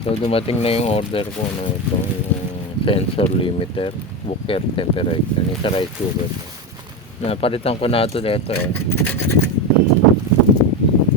So dumating na yung order ko, ano ito, yung sensor limiter, Booker temperature, yung sa rice cooker. Napalitan ko na ito dito eh.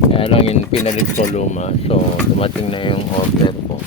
Kaya lang yung pinalit ko luma. So dumating na yung order ko.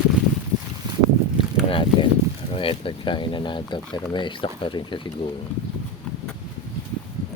Tignan natin. Ano ito, China na ito. Pero may stock na rin siya siguro.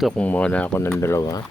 Ito kung muna ako ng dalawa.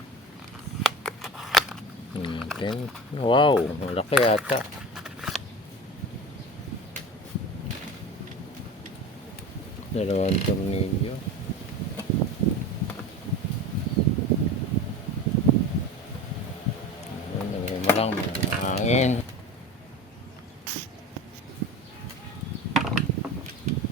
Natin. Wow, malaki yata. Dalawang tornilyo. Malang hangin.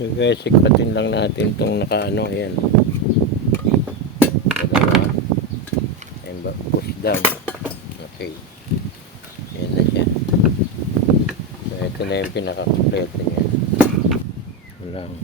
So guys, sikatin lang natin itong nakaano. Ayan. Dalawa. And push down. Okay. Ayan na siya. So ito na yung pinaka-kompleto niya. Lang.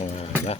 Wala.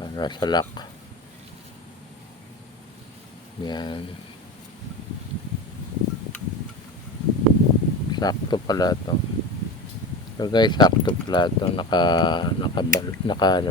Para sa lock. Yan. Sakto pala to. So guys, sakto pala to. Ano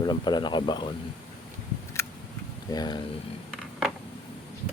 lang pala, nakabaon. Yan.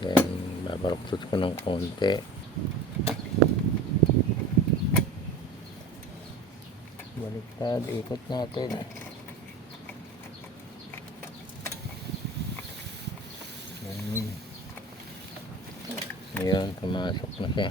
Then babaluktot ko ng konti. Baliktad, ikot natin. Ayan, pumasok na siya.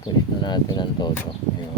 Push na natin ang todo. Ayan.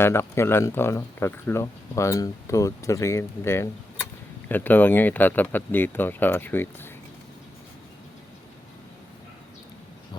Lalak nyo lang to, no? Tatlo. 1, 2, 3. Then ito, wag nyo itatapat dito sa switch.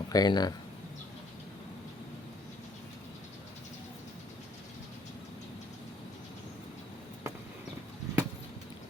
Okay na.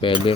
Pwede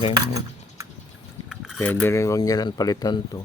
rin wag nyo lang palitan to.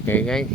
Okay guys.